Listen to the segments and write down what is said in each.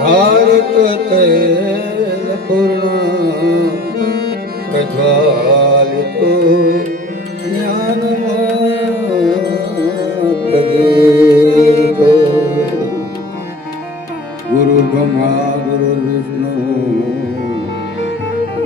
ભારત તેલ પૂર્ણ પ્રજ્વાલિતો જ્ઞાનમો ગુરુ બ્રહ્મા ગુરુ વિષ્ણુ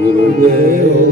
ગુરુદેવો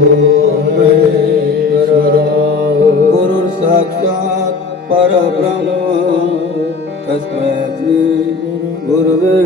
ગુરુ સાક્ષાત પરબ્રહ્મ તસ્मै શ્રી ગુરવે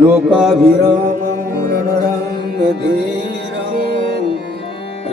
લોકાભિરામં રણરંગધીરં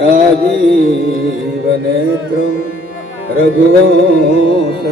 રાજીવનેત્રં રઘુવંશનાથં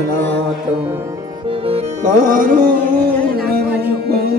કારુણ્યરૂપં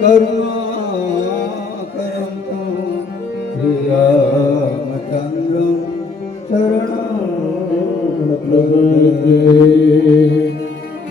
કરુણાકરં શ્રીરામચંદ્રં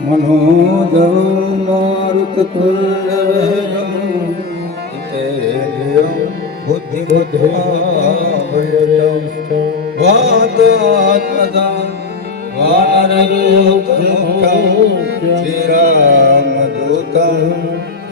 મનોજવ મારુતતુલ્યવેગં બુદ્ધિબુદ્ધ્યાભયદં વાતાત્મજાં વાનરયુક્તમુખ્યં શ્રીરામદૂतं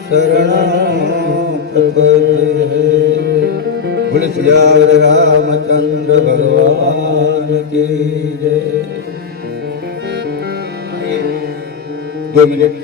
શરણં પ્રપદ્યે બોલે સિયાવર રામચંદ્ર ભગવાન કી જય. 2 મિનિટ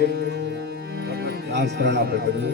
નામ સ્મરણ આપણે કરીએ,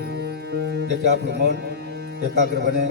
જેથી આપણું મન એકાગ્ર બને,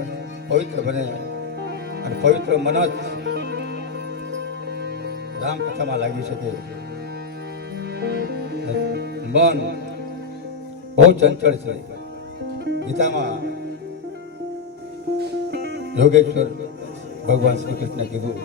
પવિત્ર બને, અને પવિત્ર મન જ રામકથામાં લાગી શકે. મન બહુ ચંચળ છે. ગીતામાં યોગેશ્વર ભગવાન શ્રી કૃષ્ણ કીધું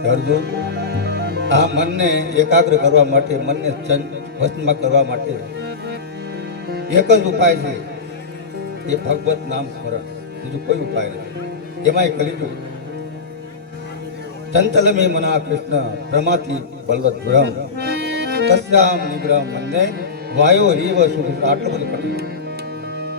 કે અર્જુન, આ મનને એકાગ્ર કરવા માટે, મનને વશમાં કરવા માટે એક જ ઉપાય છે, એ ભગવત નામ સ્મરણ. બીજું કોઈ ઉપાય નથી. એમાંય કલીજું ચંચલમે મના કૃષ્ણ પ્રમાથી બલવત ભ્રમ તસ્યામ નિગ્રહ મનને વાયો રીવ સુખ. આટલું બધું કઠિન.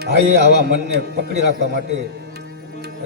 હા, એ આવા મનને પકડી રાખવા માટે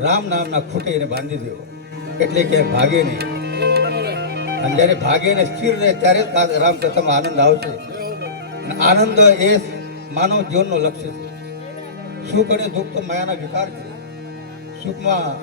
રામ નામના ખૂટે એને બાંધી દેવો, એટલે કે ભાગે નહીં. અને જ્યારે ભાગે ને સ્થિર રહે ત્યારે રામકથામાં આનંદ આવશે. અને આનંદ એ માનવ જીવનનો લક્ષ્ય છે. સુખ અને દુઃખ તો માયાના વિકાર છે. સુખમાં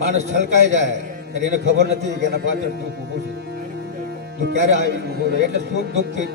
માણસ છલકાઈ જાય ત્યારે એને ખબર નથી કે એના પાછળ દુઃખ ઊભું છે. દુઃખ ક્યારે આવી ઊભું રહે, એટલે સુખ દુઃખથી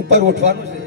ઉપર ઉઠવાનું છે.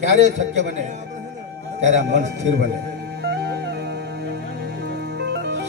ક્યારે શક્ય બને ત્યારે આ મન સ્થિર બને.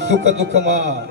સુખ દુઃખમાં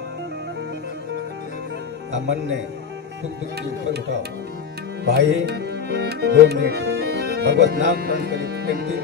આ મનને સુખ દુઃખથી ઉપર ઉઠાવો. ભાઈ 2 મિનિટ ભગવત નામ સ્મરણ કરી પ્રેમથી.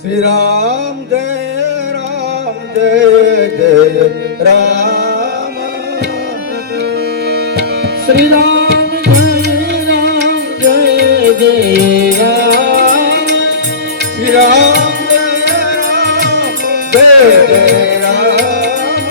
શ્રી રામ જય રામ જય જય રામ. શ્રી રામ જય રામ જય જય રામ. શ્રી રામ જય રામ જય જય રામ.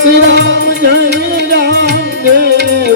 શ્રી રામ જય રામ જય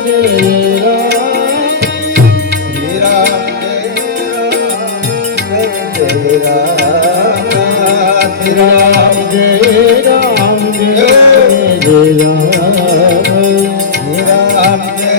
જય રામ. શ્રી રામ જય રામ જય જય રામ. શ્રી રામ જય રામ જય જય રામ.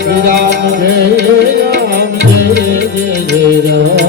શ્રી રામ જય રામ જય જય રામ. શ્રી રામ જય રામ જય જય રામ.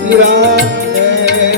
શ્રી રામ જય રામ જય જય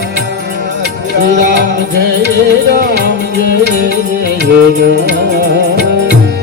રામ. શ્રી રામ જય રામ જય જય રામ.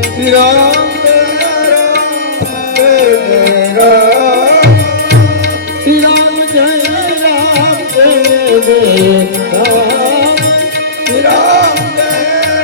શ્રી રામ જય રામ જય જય રામ. શ્રી રામ જય રામ જય જય રામ. શ્રી રામ જય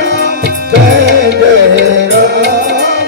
રામ જય જય રામ.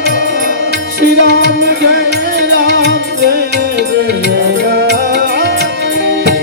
શ્રી રામ જય રામ જય જય રામ.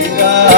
શ્રી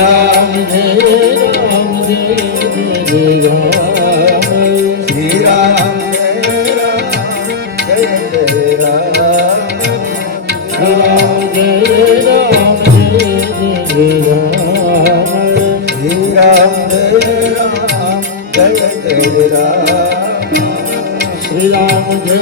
રામ જય રામ જય જય રામ. શ્રી રામ જય રામ જય જય રામ. શ્રી રામ જય રામ જય જય રામ. શ્રી રામ જય રામ જય જય રામ શ્રી રામ જય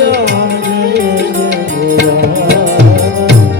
રામ જય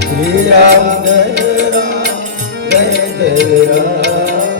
શ્રી રામ જય રામ જય જય રામ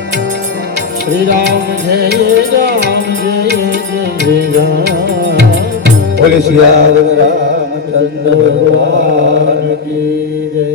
શ્રી રામ જય રામ જય રામ બોલે સિયાવર રામચંદ્ર ભગવાન કી જય.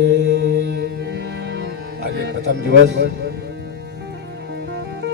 આજે પ્રથમ દિવસ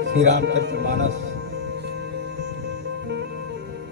શ્રી રામચરિત માનસ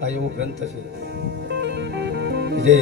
આ એવો ગ્રંથ છે જે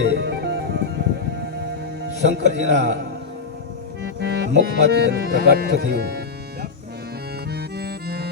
શંકરજીના મુખમાંથી જેનું પ્રગટ થયું.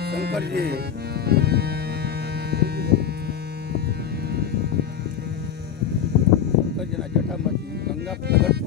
શંકરજી શંકરજીના જટામાંથી ગંગા પ્રગટ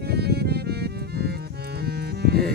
થઈ એ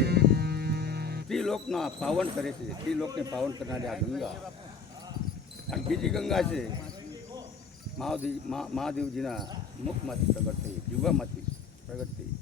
ત્રિલોકના પાવન કરે છે. ત્રિલોકને પાવન કરનારી આ ગંગા. અને બીજી ગંગા છે મહાદેવજીના મુખમાંથી પ્રગટ થઈ, જીવામાંથી પ્રગટ થઈ.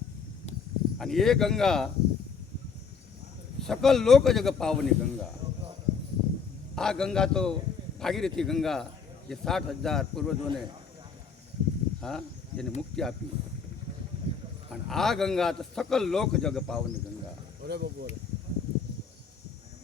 અને એ ગંગા સકલ લોક જગ પાવની ગંગા. આ ગંગા તો ભાગીરથી ગંગા જે 60,000 પૂર્વજોને જેને મુક્તિ આપી. અને આ ગંગા તો સકલ લોક જગ પાવની ગંગા.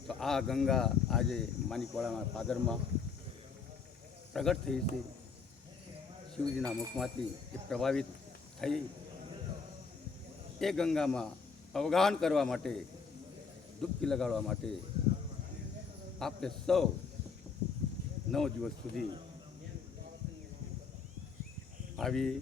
તો આ ગંગા આજે માણિકવાડાના પાદરમાં પ્રગટ થઈ છે. શિવજીના મુખમાંથી એ પ્રભાવિત થઈ એ ગંગામાં અવગાન કરવા માટે, ડૂબકી લગાડવા માટે આપણે સૌ 9 દિવસ સુધી આવી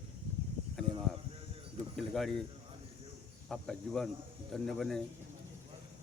અને એમાં ડૂબકી લગાડી આપણા જીવન ધન્ય બને,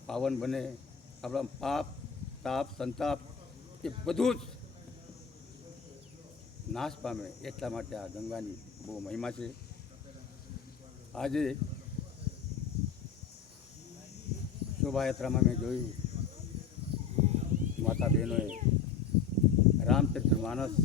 પાવન બને. આપણા પાપ, તાપ, સંતાપ એ બધું જ નાશ પામે. એટલા માટે આ ગંગાની બહુ મહિમા છે. આજે શોભાયાત્રામાં મેં જોયું માતા બહેનોએ રામચરિત માનસ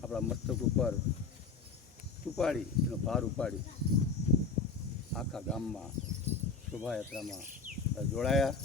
આપણા મસ્તક ઉપર ઉપાડી, એનો ભાર ઉપાડી આખા ગામમાં શોભાયાત્રામાં જોડાયા.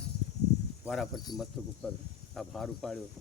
વારા પરથી મસ્તક ઉપર આ ભાર ઉપાડ્યો.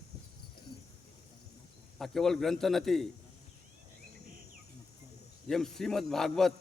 આ કેવલ ગ્રંથ નથી. જેમ શ્રીમદ ભાગવત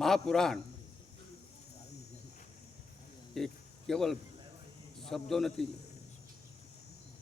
મહાપુરાણ એ કેવલ શબ્દો નથી,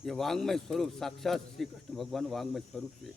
એ વાંગ્મય સ્વરૂપ, સાક્ષાત શ્રી કૃષ્ણ ભગવાનનું વાંગ્મય સ્વરૂપ છે.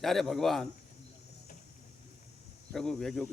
ત્યારે ભગવાન પ્રભુ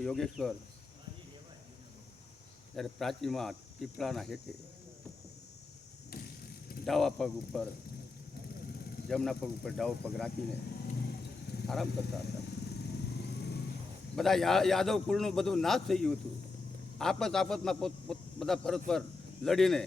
યોગેશ્વર ત્યારે પ્રાચીમાં પીપળાના હેઠે ડાવા પગ ઉપર, જમણા પગ ઉપર ડાવો પગ રાખીને આરામ કરતા હતા. બધા યાદવ કુળનું બધું નાશ થઈ ગયું હતું. આપસમાં બધા પરસ્પર લડીને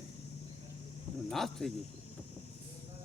નાશ થઈ ગયું હતું.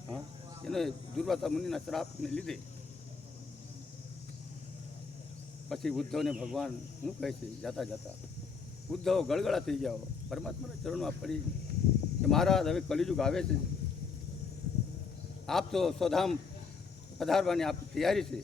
હા, એને દુર્વાસા મુનિના શ્રાપને લીધે પછી ઉદ્ધવને ભગવાન શું કહે છે જાતા જાતા, ઉદ્ધવ ગળગળા થઈ જાઓ, પરમાત્માના ચરણમાં પડી કે મહારાજ હવે કલિયુગ આવે છે, આપ તો સ્વધામ પધારવાની આપ તૈયારી છે.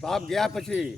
તો આપ ગયા પછી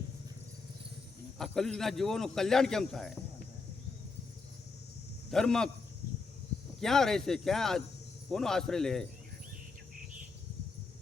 આ કલિયુગના જીવોનું કલ્યાણ કેમ થાય? ધર્મ ક્યાં રહેશે? ક્યાં કોનો આશ્રય લે?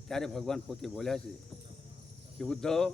ત્યારે ભગવાન પોતે બોલ્યા છે કે ઉદ્ધવ,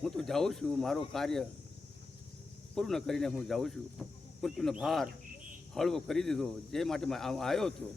હું તો જાઉં છું, મારો કાર્ય પૂર્ણ કરીને હું જાઉં છું. પૃથ્વીનો ભાર હળવો કરી દીધો, જે માટે હું આવ્યો હતો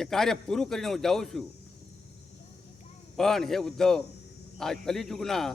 એ કાર્ય પૂરું કરીને હું જાઉં છું. પણ હે ઉદ્ધવ, આ કલિયુગના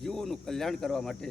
જીવોનું કલ્યાણ કરવા માટે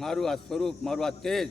મારું આ સ્વરૂપ, મારું આ તેજ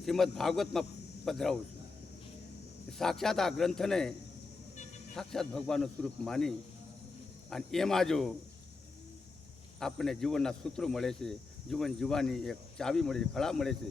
શ્રીમદ ભાગવતમાં પધરાવું છું. સાક્ષાત આ ગ્રંથને સાક્ષાત ભગવાનનું સ્વરૂપ માની અને એમાં જો આપણને જીવનના સૂત્રો મળે છે, જીવન જીવવાની એક ચાવી મળે છે, કળા મળે છે.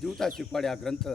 જીવતા શીખવાડે આ ગ્રંથ.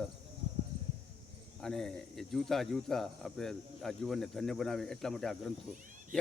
અને એ જીવતા જીવતા આપણે આ જીવનને ધન્ય બનાવે એટલા માટે આ ગ્રંથો.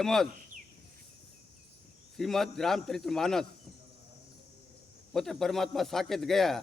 એમ જ શ્રીમદ રામચરિત માનસ પોતે પરમાત્મા સાકેત ગયા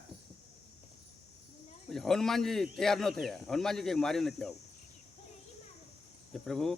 પછી હનુમાનજી તૈયાર ન થયા. હનુમાનજી કંઈક મારી નથી આવું કે પ્રભુ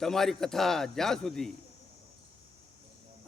તમારી કથા જ્યાં સુધી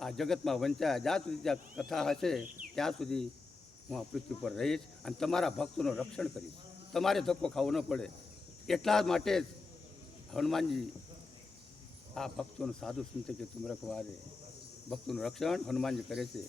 આ જગતમાં વંચાય, જ્યાં સુધી ત્યાં કથા હશે ત્યાં સુધી હું આ પૃથ્વી પર રહીશ અને તમારા ભક્તોનું રક્ષણ કરીશ. તમારે ધક્કો ખાવો ન પડે. એટલા માટે જ હનુમાનજી આ ભક્તોનું સાધુ સંત કે તુમ રખવારે, ભક્તોનું રક્ષણ હનુમાનજી કરે છે.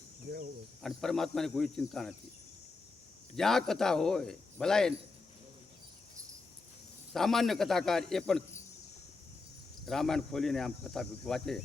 અને પરમાત્માની કોઈ ચિંતા નથી. જ્યાં કથા હોય ભલાય સામાન્ય કથાકાર એ પણ રામાયણ ખોલીને આમ કથા વાંચે,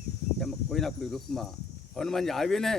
એમાં કોઈના કોઈ રૂપમાં હનુમાનજી આવીને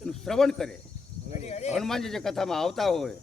એનું શ્રવણ કરે. હનુમાનજી જે કથામાં આવતા હોય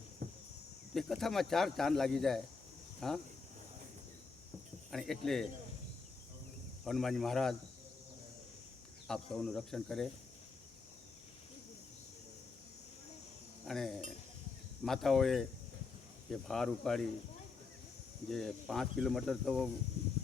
તે કથામાં 4 ચાંદ લાગી જાય. હા, અને એટલે હનુમાનજી મહારાજ આપ સૌનું રક્ષણ કરે. અને માતાઓએ જે ભાર ઉપાડી જે 5 કિલોમીટર તો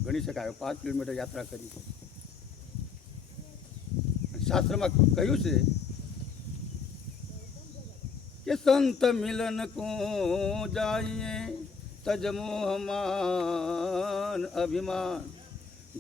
ગણી શકાય, 5 કિલોમીટર યાત્રા કરી. શાસ્ત્રમાં કહ્યું છે કે સંત મિલન કો જાઈએ તજ મોહમાન અભિમાન,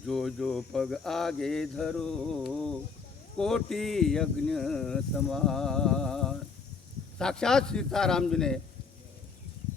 જો જો પગ આગે ધરો કોટી યજ્ઞ સમાન. સાક્ષાત સીતારામજીને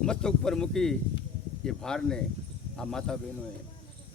મસ્તક ઉપર મૂકી એ ભારને આ માતા બહેનોએ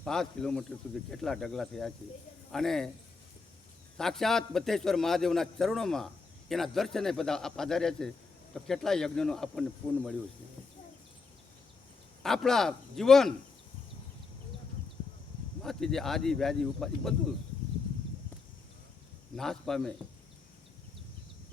5 કિલોમીટર સુધી કેટલા ઢગલા થયા છે. અને સાક્ષાત બત્તેશ્વર મહાદેવના ચરણોમાં એના દર્શને બધા પાધાર્યા છે. તો કેટલા યજ્ઞનું આપણને પૂર્ણ મળ્યું છે. આપણા જીવન માંથી જે આદિ વ્યાધિ ઉપાધિ બધું નાશ પામે.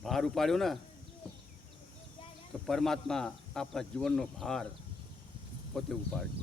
ભાર ઉપાડ્યો ને તો પરમાત્મા આપણા જીવનનો ભાર પોતે ઉપાડે.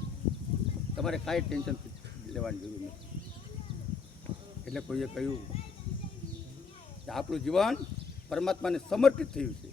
તમારે કાંઈ ટેન્શન લેવાની જરૂર નથી. એટલે કોઈએ કહ્યું કે આપણું જીવન પરમાત્માને સમર્પિત થયું છે.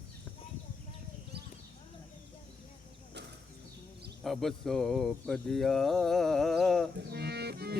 अब सौंप दिया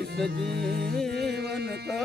इस जीवन का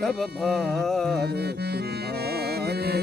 सब भार तुम्हारे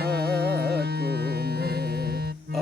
हाथों में.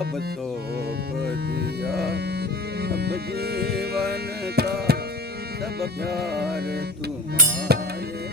अब सौंप दिया सब जीवन का सब प्यार तुम्हारे.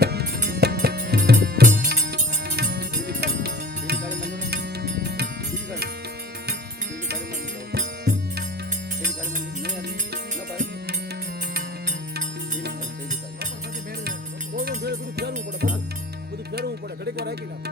ફેરવું પડે ઘડીક વાર રાખી નાખ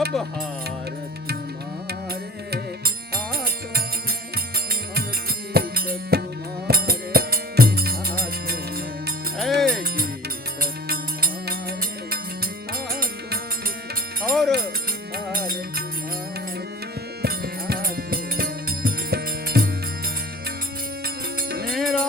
अब हार तुम्हारे हाथों में, हम जीत तुम्हारे हाथों में, है जीत तुम्हारे हाथों में, और हार तुम्हारे हाथों में. मेरा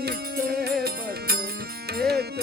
नित्य बस एक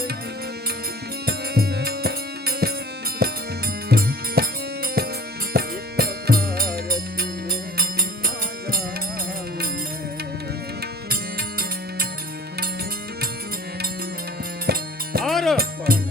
अर्पण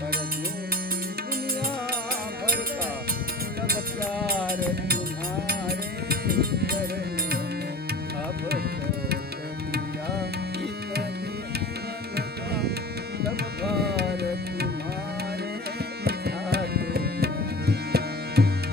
कर दूं दुनिया भर का सब प्यार तुम्हारे चरणों में. अब सौंप दिया इस जीवन का सब भार तुम्हारे हाथों में.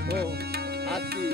तो આજથી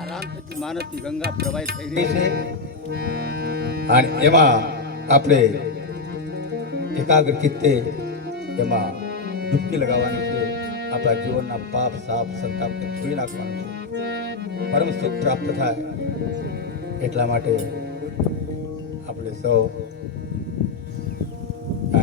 આરામથી માનસથી ગંગા પ્રવાહિત થઈ રહી છે. અને એમાં આપણે એકાગ્ર ચિત્તે એમાં ડૂબકી લગાવવાની છે. આપણા જીવનના પાપ સાપ સંતાપને ધોઈ નાખવાનું છે. પરમ સુખ પ્રાપ્ત થાય એટલા માટે આપણે સૌ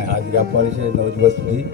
હાજરી આપવાની છે 9 દિવસ સુધી.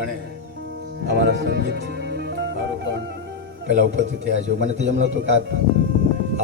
અને અમારા સંગીત મારો પણ પહેલાં ઉપસ્થિત થયા છે. મને તો એમ નહોતું કે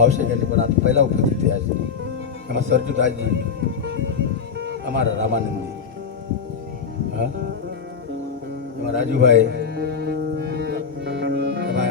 આવશે કે નહીં, પણ આ તો પહેલાં ઉપસ્થિત થયા છે. એમાં સરજુદાસજી, અમારા રામાનંદજી, હા, એમાં રાજુભાઈ, એમાં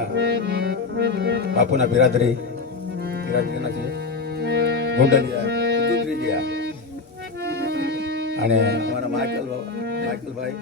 બાપુના બિરાદરીના છે ગોંડલિયા દુધરીજીયા, અને અમારા માઇકલભાઈ,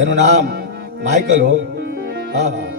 એનું નામ માઇકલ હો, હા હા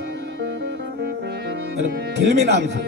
એનું ફિલ્મી નામ છે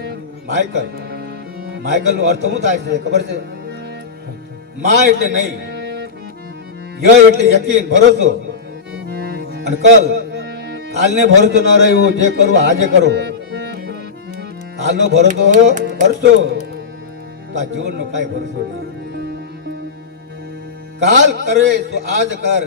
માઇકલ. માઇકલ નો અર્થ શું થાય છે ખબર છે? મા એટલે નહીં, ય એટલે યકીન, ભરોસો, અને કલ કાલને ભરોસો ન રહ્યું, જે કરવું આજે કરો. કાલનો ભરોસો કરશો તો આ જીવનનો કાંઈ ભરોસો નહીં. કાલ કરે તો આજ કર,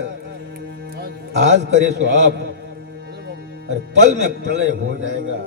आज करे सो आप, और पल में प्रलय हो जाएगा.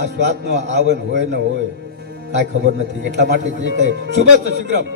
આ શ્વાસનો આવન હોય ન હોય કાંઈ ખબર નથી. એટલા માટે જે કહે શુભસ્ત શીઘ્રમ.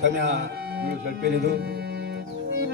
તમે આ બીજું ઝડપી લીધું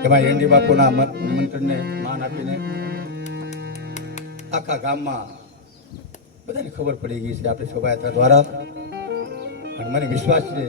એમાં એનડી બાપુના નિમંત્રણને માન આપીને આખા ગામમાં બધાને ખબર પડી ગઈ છે આપણી શોભાયાત્રા દ્વારા. અને મને વિશ્વાસ છે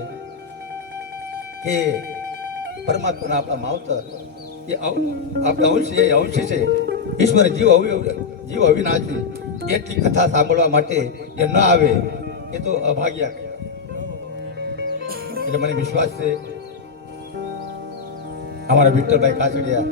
કે પરમાત્માના આપણા માવતર એ આપણે અંશી છે. ઈશ્વર જીવ અવિનાશી. એટલી કથા સાંભળવા માટે એ ન આવે એ તો અભાગ્યા કહેવાય. એટલે મને વિશ્વાસ છે અમારા વિઠ્ઠલભાઈ કાચડિયા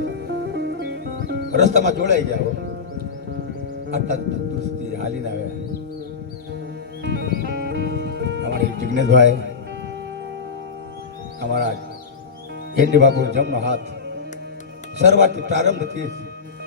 રસ્તામાં જોડાઈ ગયા હો, આટલા દૂર સુધી હાલીને આવ્યા. અમારા જિજ્ઞેશભાઈ, અમારા એનડી બાપુ જમનો હાથ શરૂઆતથી પ્રારંભથી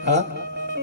હા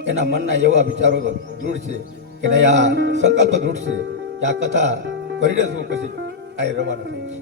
એના મનના એવા વિચારો દૃઢ છે કે નહીં, આ સંકલ્પ દૃઢ છે કે આ કથા કરીને શું પછી આ રવાના થઈ છે.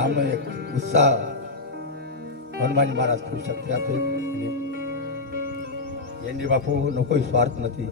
આમનો એક ઉત્સાહ હનુમાનજી મહારાજ ખૂબ શક્તિ આપે. એનડી બાપુનો કોઈ સ્વાર્થ નથી.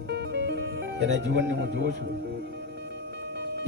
એના જીવનને હું જોઉં છું,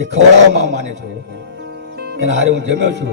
એ ખવડાવવામાં માને છો. એના હારે હું જમ્યો છું,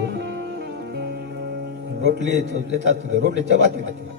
રોટલી લેતા રોટલી ચવાતી નથી,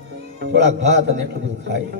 થોડાક ભાત અને એટલું બધું ખાય.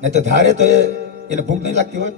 નહીં તો ધારે તો એને ભૂખ નહીં લાગતી હોય,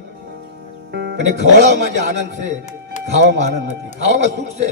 પણ એ ખવડાવવામાં જે આનંદ છે ખાવામાં આનંદ નથી. ખાવામાં સુખ છે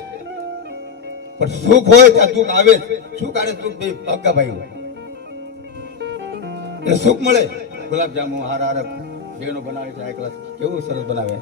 પણ સુખ હોય ત્યાં દુઃખ આવે. સુખ આવે દુઃખ બે અગ્ગાભાઈ હોય એટલે સુખ મળે. ગુલાબજાંબુ હાર હાર બેનો બનાવે છે, આ ક્લાસ કેવું સરસ બનાવે,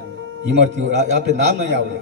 હિમરથી આપણે નામ નહીં આવડે,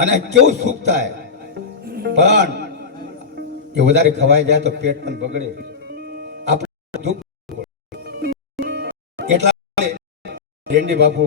અને કેવું સુખ થાય. પણ એ વધારે ખવાઈ જાય તો પેટ પણ બગડે, આપણે દુઃખ. એટલા એનડી બાપુ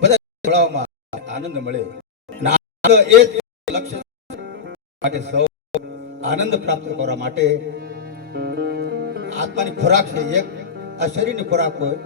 બધા ખવડાવવામાં આનંદ મળે. અને એ લક્ષ્ય માટે સૌ આનંદ પ્રાપ્ત કરવા માટે આત્માની ખોરાક છે એક. આ શરીરની ખોરાક હોય,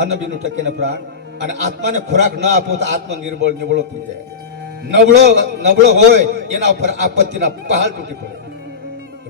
અન્ન બીનું ટકે ને પ્રાણ, અને આત્માને ખોરાક ન આપો તો આત્મા નિર્બળો થઈ જાય. નબળો હોય એના ઉપર આપત્તિના પહાડ તૂટી પડે.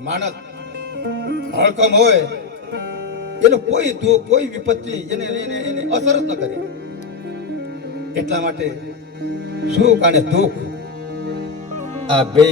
માણસ હળકમ હોય એનું કોઈ દુઃખ કોઈ વિપત્તિ એને અસર જ ન કરે. એટલા માટે સુખ અને દુઃખ આ બે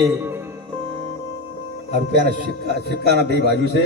રૂપિયાના સિક્કાના બે બાજુ છે.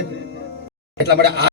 એટલા માટે આ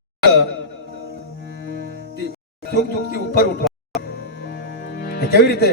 સુખ દુઃખથી ઉપર ઉઠવા કેવી રીતે?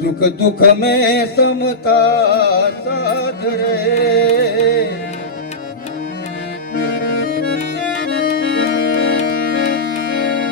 સુખ દુઃખ મેં સમતા સાધ રે,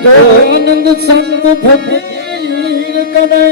જો આનંદ સંગ ફકીર કરે,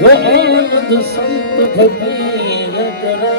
જો આનંદ સંગ ફકીર કરે,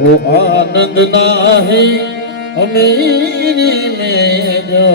वो आनंद नाही अमीरी में जो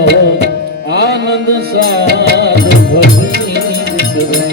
आनंद साध फकीर करे,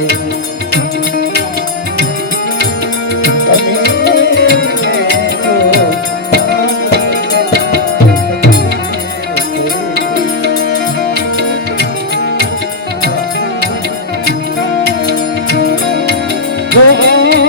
जो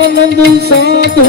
आनंद साधु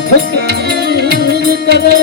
फकीर करे,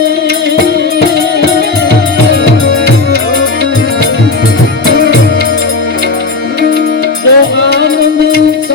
जो आनंद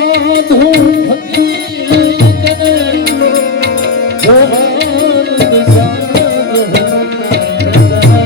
साधु फकीर करे, जो आनंद साधु फकीर करे,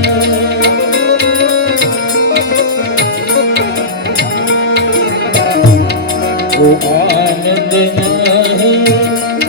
वो आनंद नहीं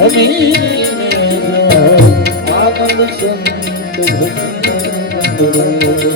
अमीरी में जो आनंद संत भक्त करे।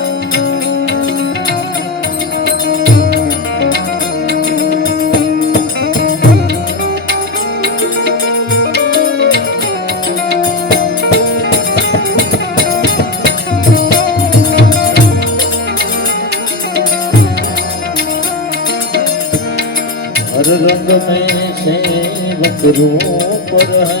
रंग में सेवक रूप है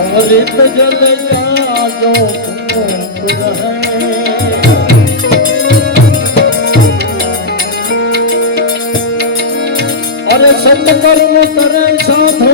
अमृत जल जागो फूंक है अरे सत्कर्म करे साधु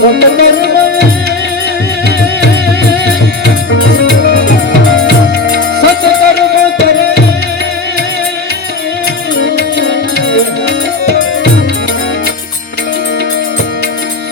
सत्कर्म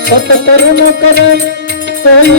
सत्कर्म करे कोई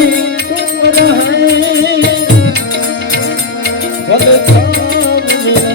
चुप रहे भले काम मिले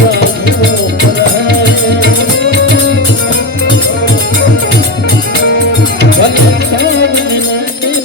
या धूप रहे भले काम मिले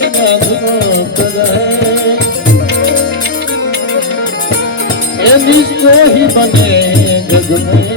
या धूप रहे ये निष्ठो ही बने जग में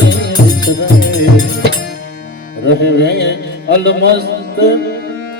रहे अलमस्त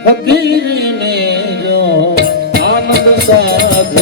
फकीर ने जो आनंद साध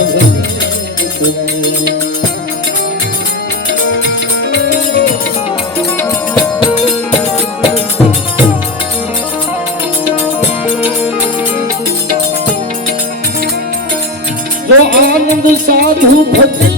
जो आनंद साधु फकीर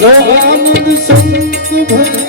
जो आनंद संत भक्ति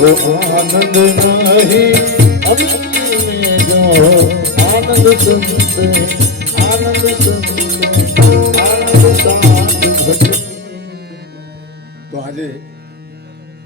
वो आनंद नहीं अभी जो आनंद सुनते आनंद साधु भक्ति તો આજે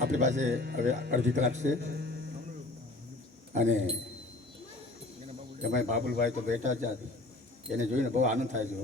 આપણી પાસે હવે અડધી કલાક છે અને એમાં બાબુલભાઈ તો બેઠા જ એને જોઈને બહુ આનંદ થાય છે.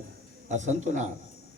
આ સંતોના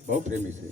બહુ પ્રેમી છે.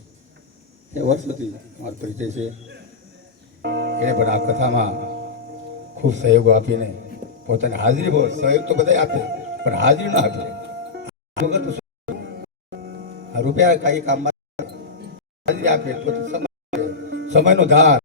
એ વર્ષોથી મારો પરિચય છે. એને પણ આ કથામાં ખૂબ સહયોગ આપીને પોતાની હાજરી બહુ સહયોગ તો બધા આપે પણ હાજરી ન આપે. વગર તો આ રૂપિયા કાંઈ કામમાં હાજરી આપે તો સમયનું દાન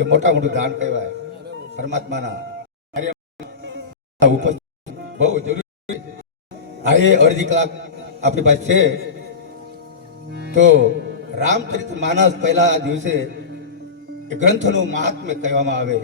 એ મોટા મોટું દાન કહેવાય. પરમાત્માના ઉપસ્થિત બહુ જરૂરી. આ એ અડધી કલાક આપણી પાસે છે તો રામચરિત માનસ પહેલા દિવસે એ ગ્રંથનું મહાત્મ્ય કહેવામાં આવે.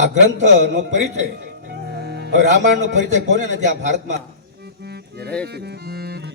આ ગ્રંથનો પરિચય હવે રામાયણનો પરિચય કોને નથી આ ભારતમાં જે રહે છે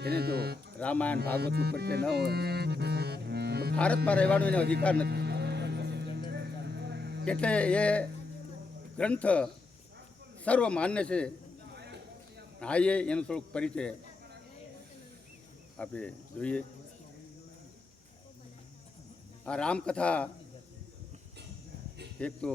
એને જો રામાયણ ભાગવતનો પરિચય ન હોય તો ભારતમાં રહેવાનો એને અધિકાર નથી. એટલે એ ગ્રંથ સર્વ માન્ય છે. આઈએ એનો થોડોક પરિચય આપણે જોઈએ. આ રામકથા એક તો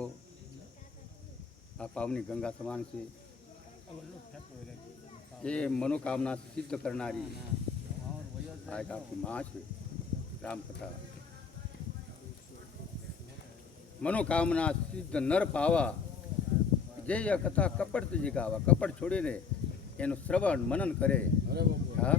આ પાવની ગંગા સમાન છે. એ મનોકામના સિદ્ધ કરનારી આ એક આપણી માં છે. રામકથા મનોકામના સિદ્ધ નર પાવા જે કથા કપટ જે ગાવા કપટ છોડીને એનું શ્રવણ મનન કરે હા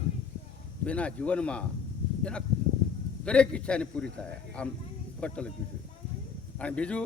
તો એના જીવનમાં એના દરેક ઈચ્છાની પૂરી થાય. આમ સ્પષ્ટ લખ્યું છે. અને બીજું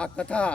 આ કથા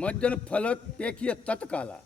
મજ્જન ફલ પેખીએ તત્કાલા.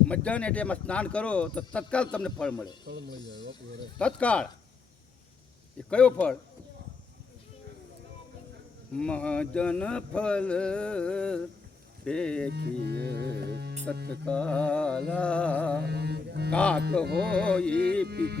મજ્જન એટલે એમાં સ્નાન કરો તો તત્કાલ તમને ફળ મળે. તત્કાળ એ કયો ફળ? મજન ફલ પેખીએ તત્કાલા કાક હોય પીક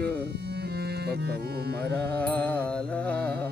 બકવું મરાલા.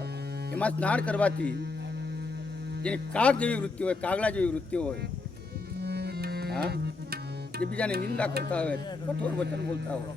એમાં સ્નાન કરવાથી જેની કાગ જેવી વૃત્તિ હોય કાગડા જેવી વૃત્તિ હોય હા જે બીજાની નિંદા કરતા હોય કઠોર વચન બોલતા હોય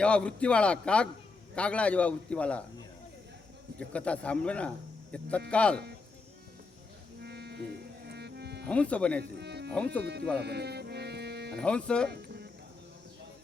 એવા વૃત્તિવાળા કાગડા જેવા વૃત્તિવાળા જે કથા સાંભળે ને એ તત્કાલ હંસ બને છે. હંસ વૃત્તિવાળા બને છે. અને હંસ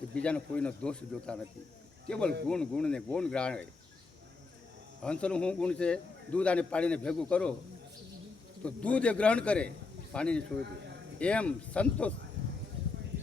એ બીજાનો કોઈનો દોષ જોતા નથી. કેવલ ગુણને ગુણ ગ્રાણે. હંસનું શું ગુણ છે? દૂધ અને પાણીને ભેગું કરો તો દૂધ એ ગ્રહણ કરે પાણીને છોડી દે. એમ સંતો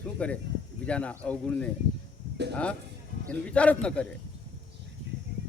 શું કરે? બીજાના અવગુણને હા એનો વિચાર જ ન કરે,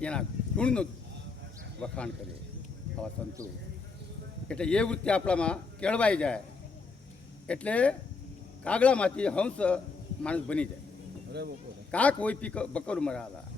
એના ગુણનું વખાણ કરે આવા સંતો. એટલે એ વૃત્તિ આપણામાં કેળવાઈ જાય એટલે કાગડામાંથી હંસ માણસ બની જાય. કાક હોય પીક બકર મરાલા.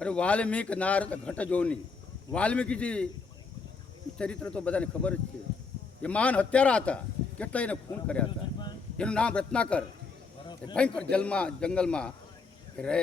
અરે વાલ્મીક નારદ ઘટ જોની. વાલ્મીકીજી ચરિત્ર તો બધાને ખબર જ છે. એ મહાન હત્યારા હતા, કેટલા એને ખૂન કર્યા હતા. એનું નામ રત્નાકર. એ ભયંકર જંગલમાં રહે,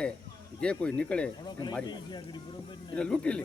જે કોઈ નીકળે એને મારી નાખે, એને લૂંટી લે.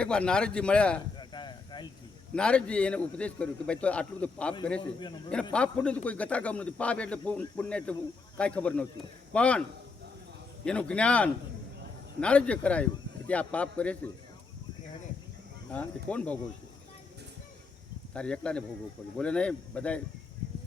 એકવાર નારદજી મળ્યા. નારદજી એને ઉપદેશ કર્યો કે ભાઈ તો આટલું બધું પાપ કરે છે, એને પાપ પુણ્ય તો કોઈ ગતાગમ નથી. પાપ એટલે પુણ્ય એટલે કાંઈ ખબર નહોતું, પણ એનું જ્ઞાન નારદજીએ કરાયું કે આ પાપ કરે છે, હા એ કોણ ભોગવશે? તારે એકલાને ભોગવવું પડે. બોલે નહીં, બધા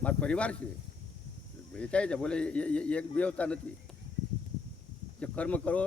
મારો પરિવાર છે, વેચાઈ જાય. બોલે એક વ્યવસ્થા નથી, જે કર્મ કરો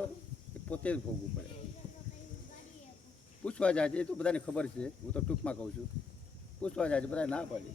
એ પોતે જ ભોગવવું પડે. પૂછવા જાય છે, એ તો બધાને ખબર છે, હું તો ટૂંકમાં કહું છું. પૂછવા જાય છે, બધા ના પાડી.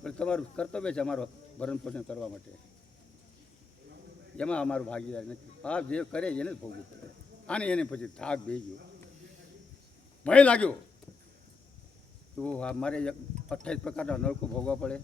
પણ તમારું કર્તવ્ય છે અમારો ભરણ પોષણ કરવા માટે, એમાં અમારું ભાગીદાર નથી. પાપ જે કરે એને જ ભોગવવું પડે. આને એને પછી થાક બેસી ગયો, ભય લાગ્યો. તો મારે 28 પ્રકારના નરકો ભોગવવા પડે.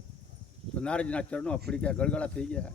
તો નારદજીના ચરણો પડી ગયા, ગળગળા થઈ ગયા,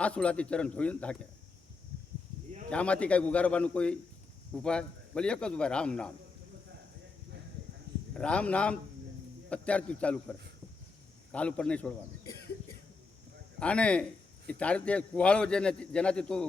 આંસુડાથી ચરણ ધોઈને ઢાંક્યા. આમાંથી કાંઈ ઉગારવાનું કોઈ ઉપાય? બોલે એક જ ઉપાય, રામ નામ. રામ નામ અત્યારથી ચાલુ કર, કાલ ઉપર નહીં છોડવાનું. આને એ તારે તે કુવાળો જેનાથી તું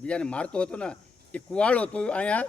બીજાને મારતો હતો ને, એ કુવાળો તું અહીંયા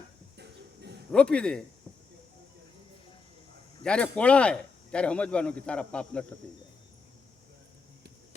રોપી દે. જ્યારે કોળાય ત્યારે સમજવાનું કે તારા પાપ નષ્ટ થઈ જાય.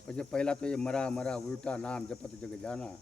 પછી પહેલાં તો એ મરા ઉલટા નામ જપત જગ જાના.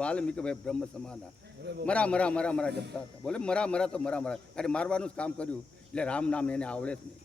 વાલ્મીકી ભાઈ બ્રહ્મ સમાના. મરા જપતા હતા. બોલે મરા તો મરા. અરે મારવાનું જ કામ કર્યું એટલે રામ નામ એને આવડે જ નહીં.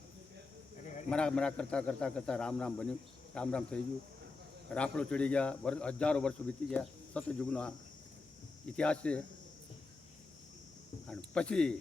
મરા કરતા રામ નામ બન્યું, રામ થઈ ગયું. રાફડો ચડી ગયા, હજારો વર્ષો વીતી ગયા. સતયુગનો આ ઇતિહાસ છે. અને પછી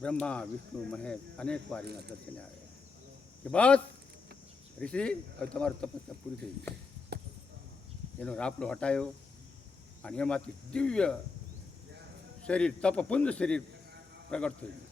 બ્રહ્મા વિષ્ણુ મહેશ અનેક વાર એના દર્શને આવ્યા કે બસ ઋષિ હવે તમારું તપસ્યા પૂરી થઈ ગઈ. એનો રાફડો હટાયો અને એમાંથી દિવ્ય શરીર, તપપુંજ શરીર પ્રગટ થઈ ગયું.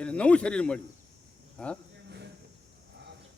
એને નવું શરીર મળ્યું. હા,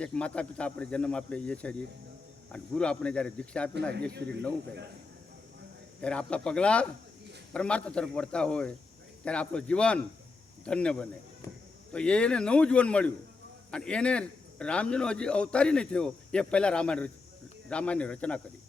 એક માતા પિતા આપણે જન્મ આપે એ શરીર, અને ગુરુ આપણે જ્યારે દીક્ષા આપે ને એ શરીર નવું કહેવાય. ત્યારે આપણા પગલાં પરમાર્થ તરફ વળતા હોય ત્યારે આપણું જીવન ધન્ય બને. તો એને નવું જીવન મળ્યું. અને એને રામજીનો હજી અવતારી નહીં થયો એ પહેલાં રામાયણની રચના કરી.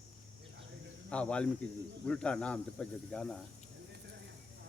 આ વાલ્મીકીજી ઉલટા નામ જપ જગ જાના.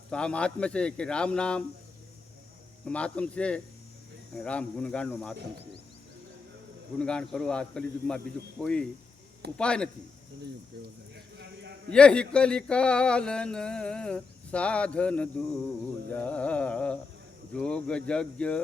તો આ મહાત્મ્ય છે કે રામ નામ મહાત્મ છે, અને રામ ગુણગાનનું મહાત્મ છે. ગુણગાન કરો. આ કલિયુગમાં બીજું કોઈ ઉપાય નથી. યહી કલિકાલન સાધન દૂજા, જોગ જગ્ય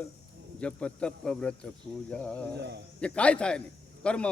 જપ તપ વ્રત પૂજા. એ કાંઈ થાય નહીં. કર્મ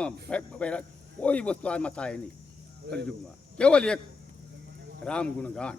કોઈ વસ્તુ આમાં થાય નહીં. કલિયુગમાં કેવલ એક રામ ગુણગાન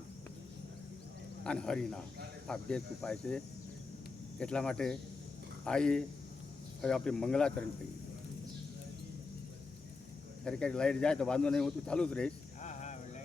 અને હરિનામ, આ બે ઉપાય છે. એટલા માટે આવીએ હવે આપણે મંગલાચરણ કરીએ. ત્યારે ક્યારેક લાઈટ જાય તો વાંધો નહીં, હું તો ચાલુ જ રહીશ.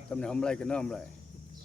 તમને સંભળાય કે ન સંભળાય,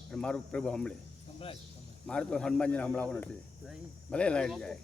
અને મારું પ્રભુ સંભળે. મારે તો હનુમાનજીને સંભળાવવાનો છે, ભલે લાઈટ જાય.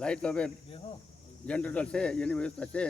લાઈટ તો હવે જનરેટર છે, એની વ્યવસ્થા છે,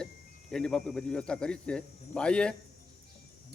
એની બાપુ બધી વ્યવસ્થા કરી જ છે. તો આવીએ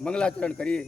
મંગલાચરણ કરીએ.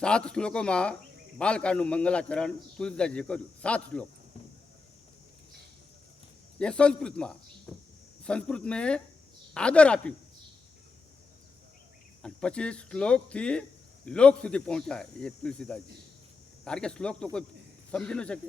7 શ્લોકોમાં બાલકાળનું મંગલાચરણ તુલસીદાસજીએ કર્યું. 7 શ્લોક એ સંસ્કૃત મેં આદર આપ્યું, અને પછી શ્લોકથી લોક સુધી પહોંચાય એ તુલસીદાસજી. કારણ કે શ્લોક તો કોઈ સમજી ન શકે,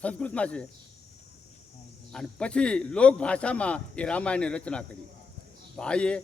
સંસ્કૃતમાં છે. અને પછી લોક ભાષામાં એ રામાયણની રચના કરી. ભાઈએ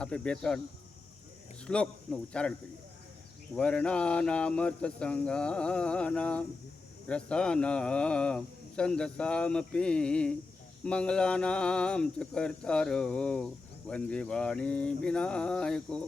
આપણે 2-3 શ્લોકનું ઉચ્ચારણ કરીએ. વર્ણાનામર્થ સંગાનામ રસાનામ છંદસામપી મંગલાનામ ચ કર્તારો વંદે વાણી વિનાયકો.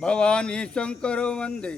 ભવાની શંકરો વંદે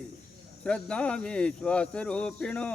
શ્રદ્ધા વિશ્વાસ રૂપિણો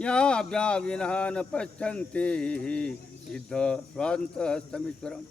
યા વિના ન પશ્યંતે સિદ્ધ સ્વાંતસ્તમીશ્વરમ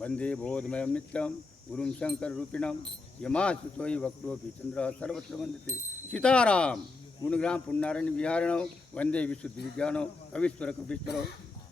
વંદે બોધમયમ નિત્યમ ગુરુમ શંકર રૂપિણમ યમાશુતોય વક્રોપી ચંદ્ર સર્વત્ર વંદતે સીતારામ ગુણગ્રામ પુણ્યારણ્ય વિહારિણો વંદે વિશુદ્ધ વિજ્ઞાનો કવિશ્વર કપીશ્વરો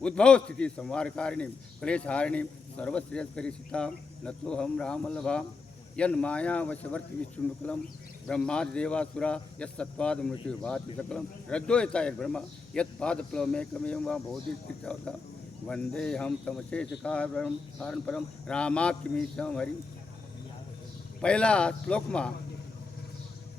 ઉદ્ભવ સ્થિતિ સંવારકારિણી ક્લેશહારિણી સર્વશ્રેષ્ઠ સીતામ નતો હમ રામલ્લભામ યન માયા વશવર્તિ વિશ્વમુકલમ બ્રહ્માદ દેવાસુરા યત સત્વાદ મૃત્યુ ભાતિ સકલમ રજ્જોયતાય બ્રહ્મા યત પાદ પ્લવમેકમેવ વા બોધિ વંદે હમ તમશેષકારમ કારણ પરમ રામાખ્યમીશમ હરિ. પહેલા શ્લોકમાં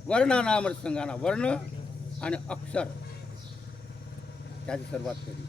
વર્ણના સંગાના વર્ણ અને અક્ષર ત્યાંથી શરૂઆત કરી.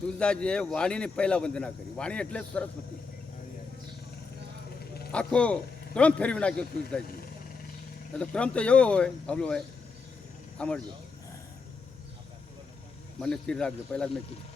તુલસીદાસજીએ વાણીની પહેલા વંદના કરી. વાણી એટલે સરસ્વતી. આખો ક્રમ ફેરવી નાખ્યો તુલસીદાસજી. તો ક્રમ તો એવો હોય હમલો હોય સાંભળજો, મને સ્થિર રાખજો. પહેલા જ મેં કીધું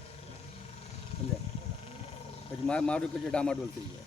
સમજાય, પછી મારું પછી ડામાડોલ થઈ જાય.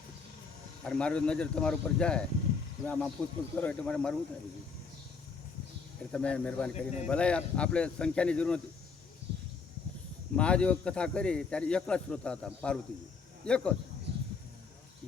અને મારું નજર તમારા ઉપર જાય, તમે આમાં પૂછપૂછ કરો એટલે મારે મારું ઉતારી દીધું. એટલે તમે મહેરબાની કરીને ભલે આપણે સંખ્યાની જરૂર નથી. મહાદેવ કથા કરી ત્યારે એકલા જ શ્રોતા હતા પાર્વતીજી, એક જ.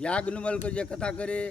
યાજ્ઞવલ્ક જે કથા કરી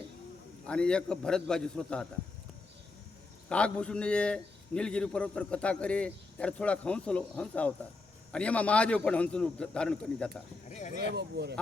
અને એક ભરતભાજી શ્રોતા હતા. કાગભૂષણજીએ નીલગિરી પર્વત પર કથા કરી ત્યારે થોડાક હંસ આવતા અને એમાં મહાદેવ પણ હંસનું ધારણ કરી જતા.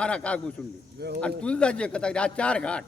આરા કાગભૂષણજી અને તુલસીદાસજીએ કથા કરી. આ ચાર ઘાટ,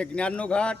એક જ્ઞાનનો ઘાટ,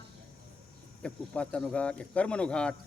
એક ઉપાસનાનો ઘાટ, એક કર્મનો ઘાટ.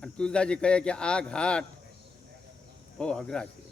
અને તુલસીદાસજી કહે કે આ ઘાટ બહુ અઘરા છે,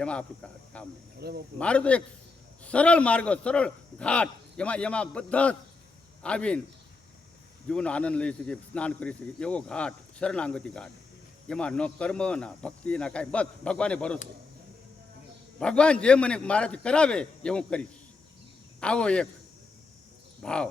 એમાં આપણું કામ નહીં. મારું તો એક સરળ માર્ગ, સરળ ઘાટ, એમાં બધા જ આવીને જીવનનો આનંદ લઈ શકે, સ્નાન કરી શકે એવો ઘાટ, શરણાંગતિ ઘાટ. એમાં ન કર્મ ના ભક્તિ ના કાંઈ, બસ ભગવાને ભરોસે. ભગવાન જે મને મારાથી કરાવે એ હું કરીશ, આવો એક ભાવ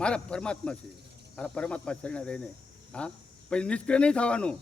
મારા પરમાત્મા છે. મારા પરમાત્મા શરણે રહીને હા, પછી નિષ્ક્રિય નહીં થવાનું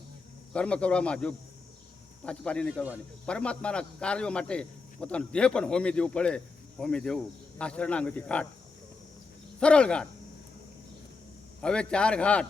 કર્મ કરવામાં, જો પાછપાની નહીં કરવાની. પરમાત્માના કાર્યો માટે પોતાનું દેહ પણ હોમી દેવું પડે, હોમી દેવું. આ શરણાંગતિ ઘાટ, સરળ ઘાટ. હવે ચાર ઘાટ,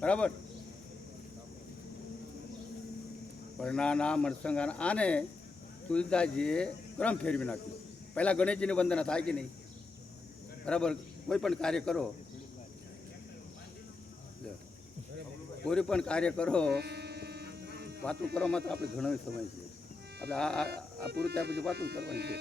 બરાબર. વર્ણાના મરસંગાના, આને તુલસીદાસજીએ ક્રમ ફેરવી નાખ્યો. પહેલાં ગણેશજીની વંદના થાય કે નહીં, બરાબર. કોઈ પણ કાર્ય કરો, કોઈ પણ કાર્ય કરો, વાતું કરવામાં તો આપણે ઘણો સમય છે. આપણે આ પૂરું ત્યાં પછી વાતું કરવાની છે,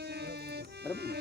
બરાબર ને.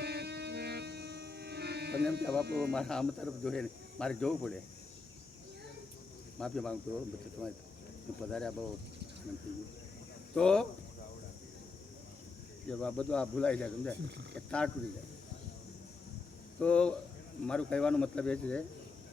તમને એમ કે બાપુ મારા આમ તરફ જોઈએ ને, મારે જવું પડે. માફી માંગતો પછી તમારે પધાર્યા બહુ આનંદ થઈ ગયો. તો જે બધું આ ભૂલાઈ જાય, સમજાય, એક તાર તૂટી જાય. તો મારું કહેવાનો મતલબ એ છે,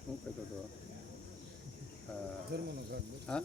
હું કહેતો હતો હા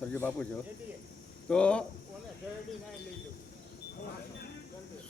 સરજી બાપુ છો. તો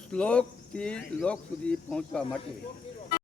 શ્લોકથી લોક સુધી પહોંચવા માટે